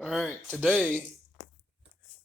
Alright, today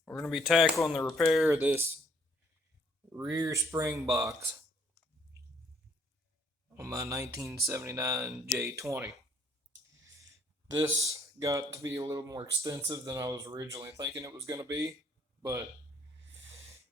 we're going to be tackling the repair of this rear spring box on my 1979 J20. This got to be a little more extensive than I was originally thinking it was going to be, but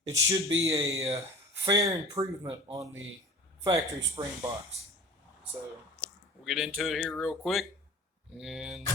it should be a fair improvement on the factory spring box. So we'll get into it here real quick, and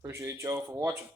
appreciate y'all for watching.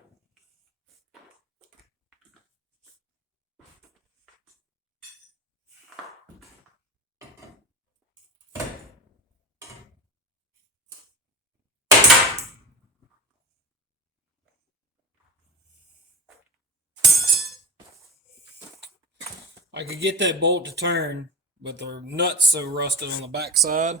I could get that bolt to turn, but the nut's so rusted on the backside,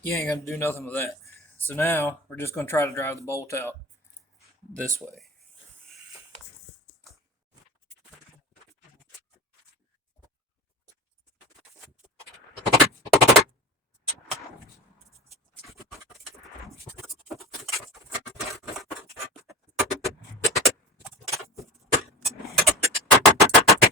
you ain't gonna do nothing with that. So now we're just gonna try to drive the bolt out this way.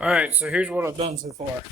Alright, so here's what I've done so far.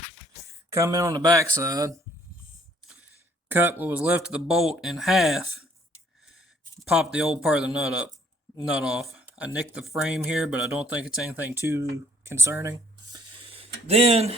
Come in on the backside, cut what was left of the bolt in half, pop the old part of the nut off. I nicked the frame here, but I don't think it's anything too concerning. Then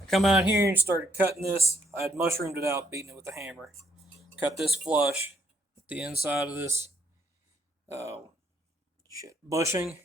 I come out here and started cutting this. I had mushroomed it out, beating it with a hammer. Cut this flush at the inside of this bushing.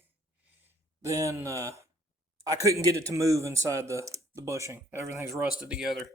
Then I couldn't get it to move inside the bushing. Everything's rusted together.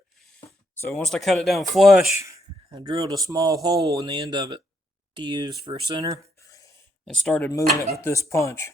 So once I cut it down flush, I drilled a small hole in the end of it to use for a center and started moving it with this punch.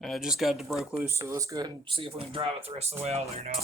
And I just got it broke loose, so let's go ahead and see if we can drive it the rest of the way out of there now.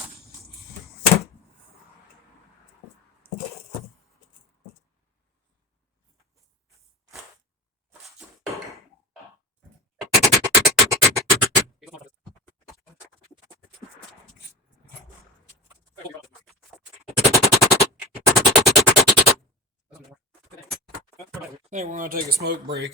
I think we're going to take a smoke break.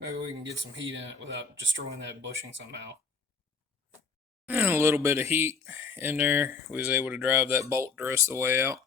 Maybe we can get some heat in it without destroying that bushing somehow. And a little bit of heat in there, we was able to drive that bolt the rest of the way out.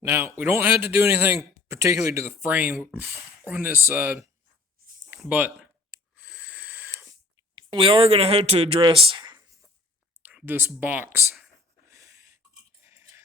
Now, we don't have to do anything particularly to the frame on this side, but we are going to have to address this box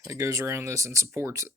that goes around this and supports it.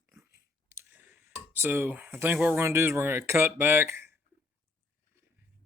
So I think what we're going to do is we're going to cut back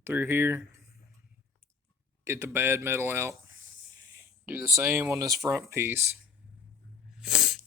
through here, get the bad metal out, do the same on this front piece.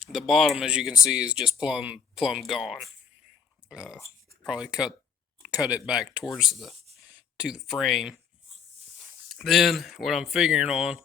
The bottom, as you can see, is just plumb gone. Probably cut it back towards the frame. Then what I'm figuring on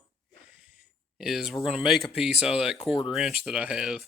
is we're going to make a piece out of that 1/4 inch that I have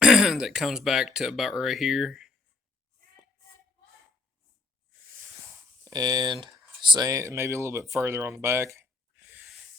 that comes back to about right here, and say maybe a little bit further on the back.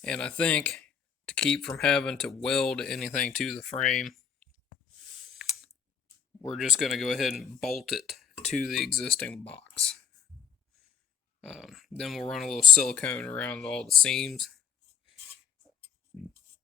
And I think to keep from having to weld anything to the frame, we're just going to go ahead and bolt it to the existing box. Then we'll run a little silicone around all the seams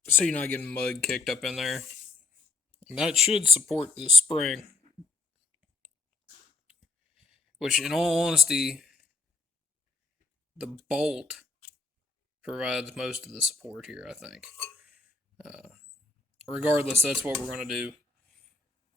so you're not getting mud kicked up in there. And that should support the spring, which in all honesty, the bolt provides most of the support here, I think. Regardless, that's what we're going to do.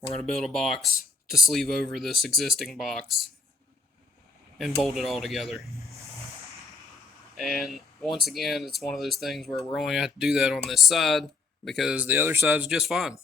We're going to build a box to sleeve over this existing box and bolt it all together. And once again, it's one of those things where we're only going to have to do that on this side because the other side's just fine.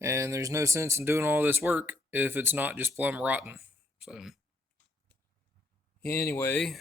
And there's no sense in doing all this work if it's not just plumb rotten. So, anyway,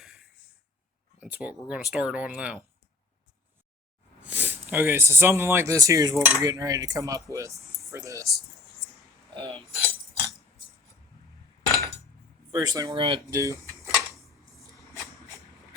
that's what we're going to start on now. Okay, so something like this here is what we're getting ready to come up with for this. First thing we're going to do,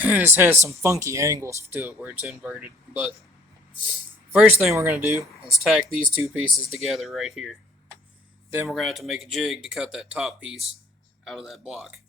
this has some funky angles to it where it's inverted, but first thing we're going to do is tack these two pieces together right here. Then we're going to have to make a jig to cut that top piece out of that block.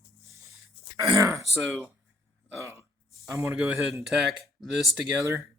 So I'm going to go ahead and tack this together,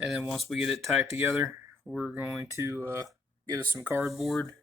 and then once we get it tacked together, we're going to get us some cardboard,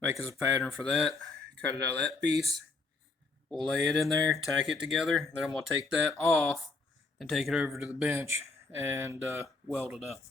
make us a pattern for that, cut it out of that piece. We'll lay it in there, tack it together. Then I'm going to take that off and take it over to the bench and weld it up.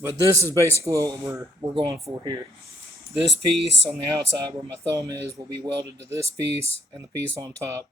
But this is basically what we're going for here. This piece on the outside where my thumb is will be welded to this piece and the piece on top.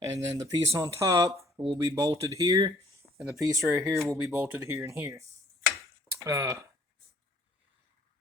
And then the piece on top will be bolted here, and the piece right here will be bolted here and here.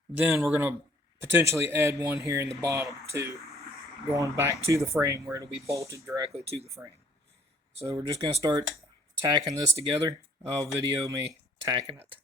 Then we're going to potentially add one here in the bottom too, going back to the frame where it'll be bolted directly to the frame. So we're just going to start tacking this together. I'll video me tacking it.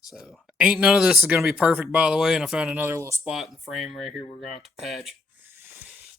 So ain't none of this is going to be perfect, by the way, and I found another little spot in the frame right here we're going to have to patch.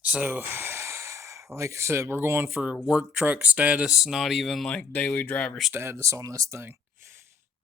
So like I said, we're going for work truck status, not even like daily driver status on this thing.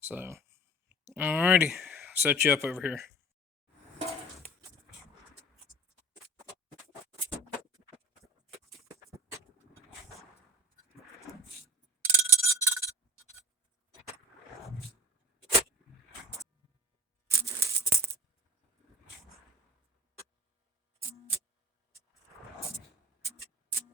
So alrighty, set you up over here.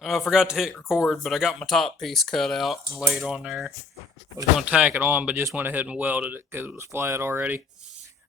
I forgot to hit record, but I got my top piece cut out and laid on there. I was going to tack it on, but just went ahead and welded it because it was flat already.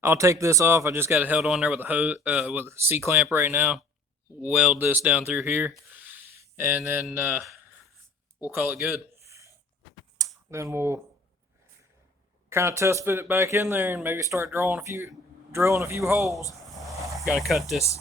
I'll take this off. I just got it held on there with a C-clamp right now. Weld this down through here, and then we'll call it good. Then we'll kind of test fit it back in there and maybe start drilling a few holes. Got to cut this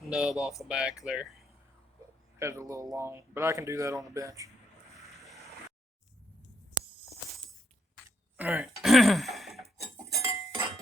nub off the back there. Had it a little long, but I can do that on the bench. All right.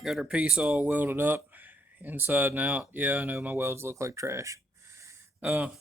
Got our piece all welded up inside and out. Yeah, I know my welds look like trash. We'll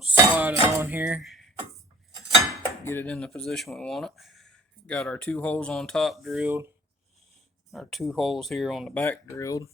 slide it on here, get it in the position we want it. Got our two holes on top drilled, our two holes here on the back drilled.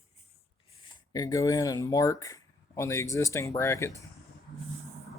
We're gonna go in and mark on the existing bracket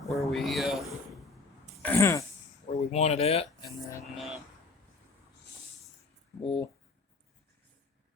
where we where we want it at, and then we'll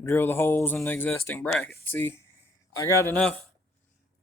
drill the holes in the existing bracket. See, I got enough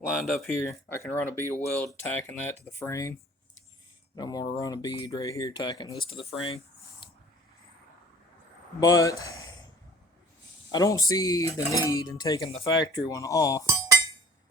lined up here. I can run a bead of weld tacking that to the frame. I'm going to run a bead right here tacking this to the frame. But I don't see the need in taking the factory one off,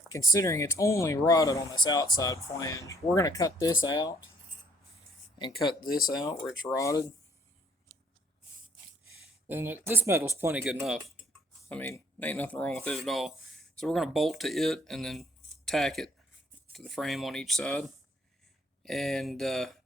considering it's only rotted on this outside flange. We're going to cut this out and cut this out where it's rotted. And this metal's plenty good enough. I mean, ain't nothing wrong with it at all. So we're going to bolt to it and then tack it to the frame on each side. And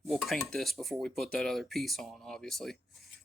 we'll paint this before we put that other piece on, obviously.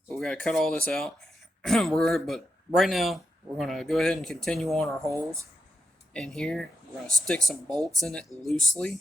But we got to cut all this out. But right now, we're going to go ahead and continue on our holes in here. We're going to stick some bolts in it loosely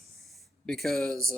because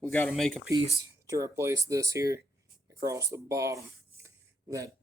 we got to make a piece to replace this here across the bottom that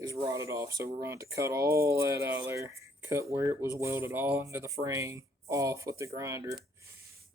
is rotted off. So we're going to cut all that out of there, cut where it was welded all into the frame off with the grinder.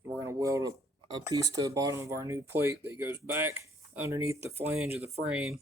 We're going to weld a piece to the bottom of our new plate that goes back underneath the flange of the frame,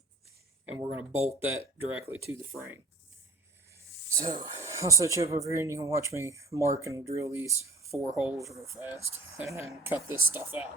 and we're going to bolt that directly to the frame. So I'll set you up over here and you can watch me mark and drill these 4 holes real fast and then cut this stuff out.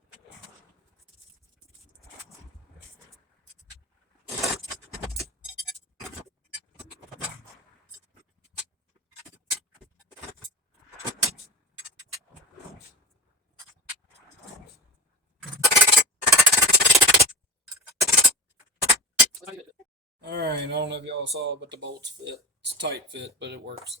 Alright, I don't know if y'all saw, but the bolts fit. It's a tight fit, but it works.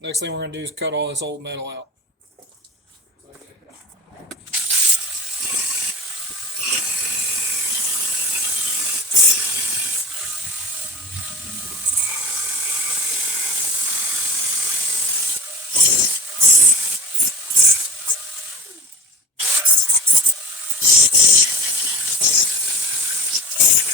Next thing we're going to do is cut all this old metal out.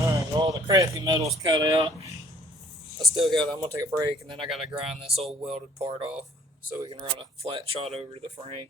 Alright, all the crappy metal's cut out. I'm going to take a break, and then I got to grind this old welded part off so we can run a flat shot over to the frame.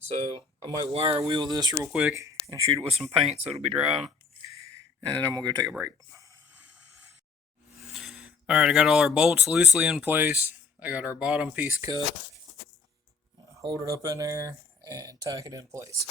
So I might wire wheel this real quick and shoot it with some paint so it'll be dry. And then I'm going to go take a break. Alright, I got all our bolts loosely in place. I got our bottom piece cut. Hold it up in there and tack it in place.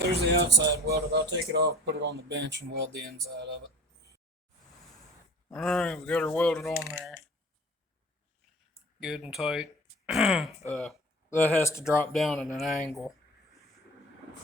There's the outside welded. I'll take it off, put it on the bench, and weld the inside of it. Alright, we got her welded on there. Good and tight. That has to drop down at an angle.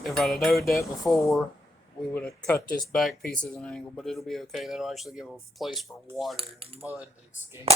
If I'd have known that before, we would have cut this back piece at an angle, but it'll be okay. That'll actually give a place for water and mud to escape.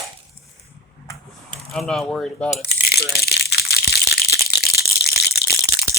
I'm not worried about its strength.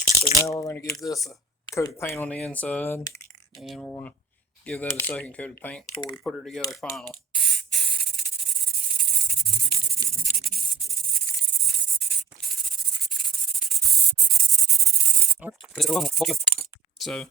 So now we're going to give this a coat of paint on the inside, and we're going to give that a second coat of paint before we put her together final. So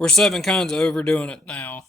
we're 7 kinds of overdoing it now.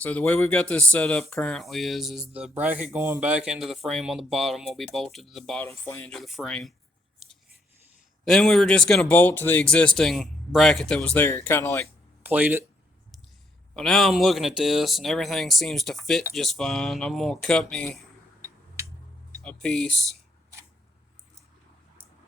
So the way we've got this set up currently is the bracket going back into the frame on the bottom will be bolted to the bottom flange of the frame. Then we were just going to bolt to the existing bracket that was there, kind of like plate it. Well, now I'm looking at this and everything seems to fit just fine. I'm going to cut me a piece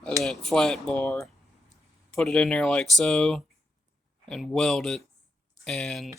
of that flat bar, put it in there like so, and weld it. And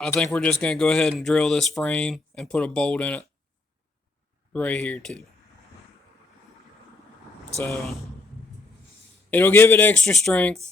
I think we're just going to go ahead and drill this frame and put a bolt in it right here too. So it'll give it extra strength.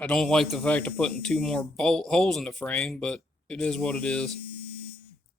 I don't like the fact of putting 2 more bolt holes in the frame, but it is what it is.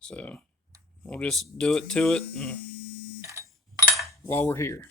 So we'll just do it to it while we're here.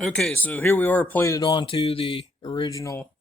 Okay, so here we are plated onto the original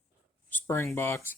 spring box.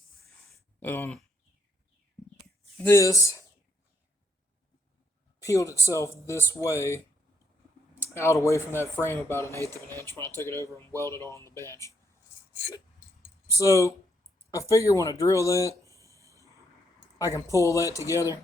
This peeled itself this way, out away from that frame about 1/8 of an inch when I took it over and welded on the bench. So I figure when I drill that, I can pull that together.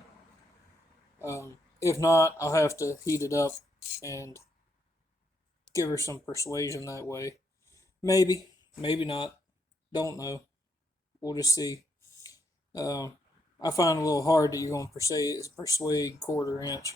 If not, I'll have to heat it up and give her some persuasion that way. Maybe, maybe not. Don't know. We'll just see. I find it a little hard that you're going to persuade 1/4 inch.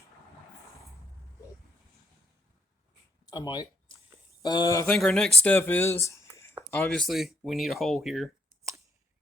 I might. I think our next step is, obviously, we need a hole here.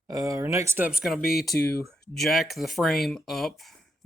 Our next step is going to be to jack the frame up,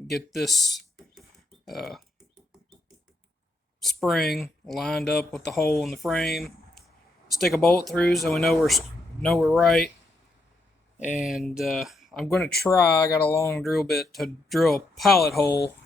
get this spring lined up with the hole in the frame, stick a bolt through so we know we're right, and I'm going to try, I got a long drill bit, to drill a pilot hole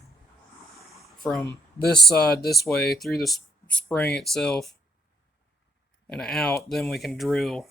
from this side this way through the spring itself and out. Then we can drill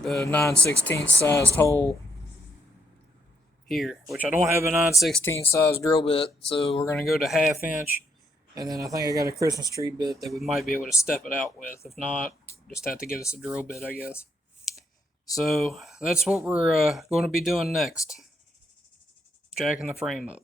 the 9/16 sized hole here, which I don't have a 9/16 size drill bit, so we're going to go to 1/2 inch. And then I think I got a Christmas tree bit that we might be able to step it out with. If not, just have to get us a drill bit, I guess. So that's what we're going to be doing next. Jacking the frame up.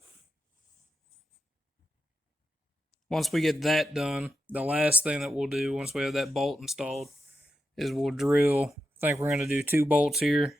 Once we get that done, the last thing that we'll do once we have that bolt installed is we'll drill. I think we're going to do 2 bolts here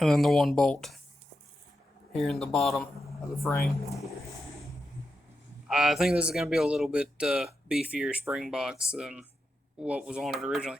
and then the 1 bolt here in the bottom of the frame. I think this is going to be a little bit beefier spring box than what was on it originally.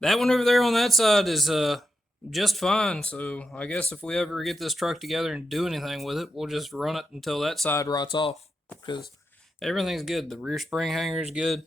That one over there on that side is just fine. So I guess if we ever get this truck together and do anything with it, we'll just run it until that side rots off, because everything's good. The rear spring hanger is good.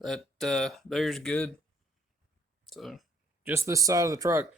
That there's good. So just this side of the truck.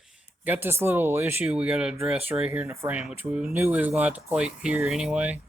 Got this little issue we got to address right here in the frame, which we knew we was going to have to plate here anyway.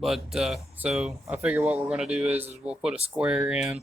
But so I figure what we're going to do is we'll put a square in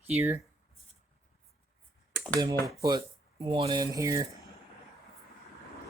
here. Then we'll put one in here.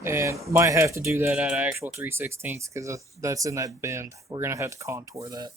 And might have to do that at actual 3/16 because that's in that bend. We're going to have to contour that.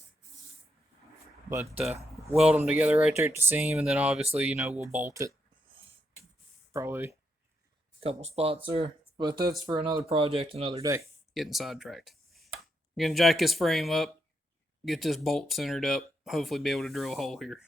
But weld them together right there at the seam, and then obviously, you know, we'll bolt it. Probably a couple spots there. But that's for another project another day. Getting sidetracked. I'm going to jack this frame up, get this bolt centered up, hopefully be able to drill a hole here.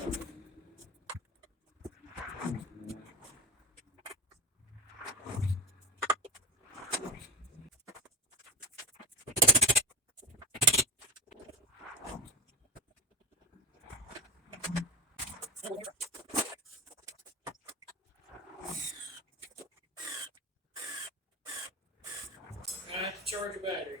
I have to charge a battery.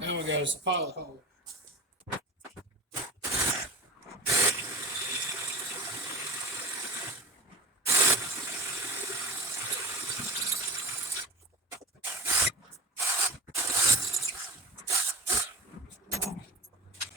Now we got us a pilot hole.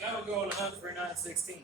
Now we're going to hunt for a 9/16.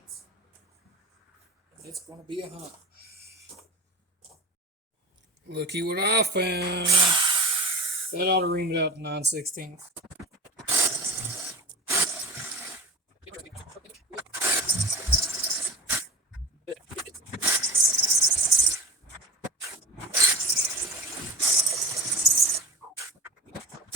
It's going to be a hunt. Looky what I found. That ought to ream it out to 9/16.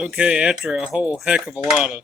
Okay, after a whole heck of a lot of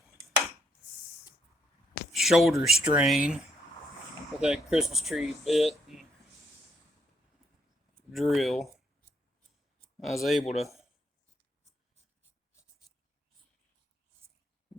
shoulder strain with that Christmas tree bit and drill, I was able to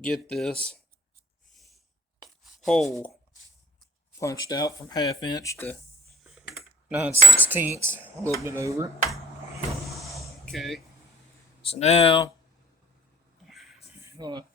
get this hole punched out from 1/2 inch to 9/16, a little bit over. Okay, so now I'm gonna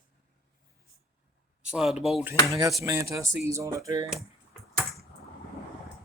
slide the bolt in. I got some anti-seize on it there.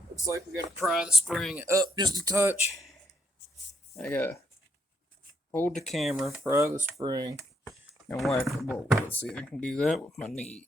Looks like we gotta pry the spring up just a touch. I gotta hold the camera, pry the spring, and whack the bolt. Let's see, I can do that with my knee.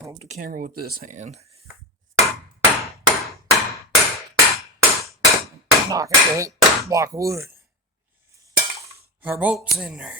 Hold the camera with this hand. Knock it with a block of wood. Our bolts in there.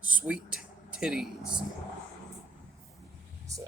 Sweet titties. So,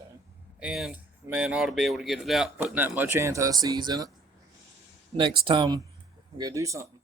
and man ought to be able to get it out putting that much anti-seize in it. Next time we gotta do something.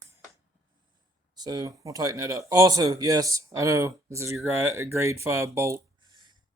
So we'll tighten that up. Also, yes, I know this is your grade 5 bolt.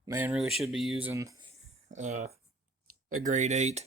Man really should be using a grade 8.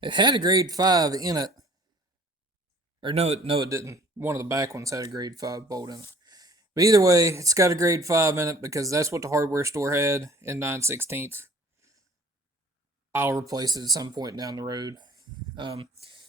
It had a grade 5 in it. Or no, it didn't. One of the back ones had a grade 5 bolt in it. But either way, it's got a grade 5 in it because that's what the hardware store had in 9/16. I'll replace it at some point down the road.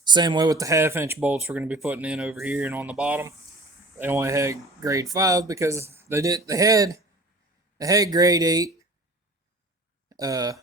Same way with the 1/2 inch bolts we're going to be putting in over here and on the bottom. They only had grade 5 because they had grade 8 uh,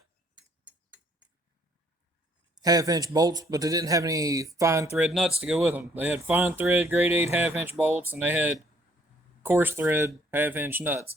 1/2 inch bolts, but they didn't have any fine thread nuts to go with them. They had fine thread grade 8 1/2 inch bolts, and they had coarse thread 1/2 inch nuts.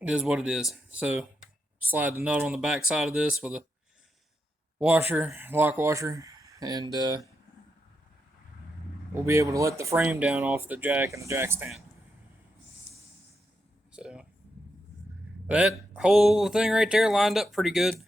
It is what it is. So slide the nut on the back side of this with a lock washer, and we'll be able to let the frame down off the jack and the jack stand. So that whole thing right there lined up pretty good.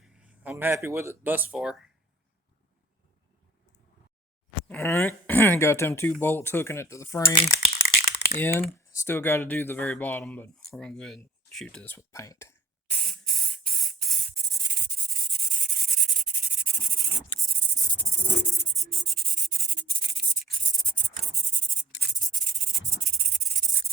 I'm happy with it thus far. Alright, got them 2 bolts hooking it to the frame in. Still got to do the very bottom, but we're going to go ahead and shoot this with paint.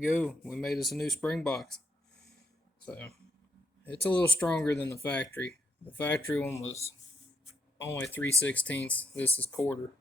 Go, we made us a new spring box. So it's a little stronger than the factory. The factory one was only 3/16. This is quarter.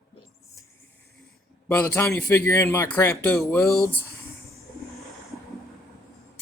By the time you figure in my crapto welds,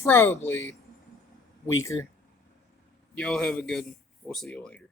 probably weaker. Y'all have a good one. We'll see you later.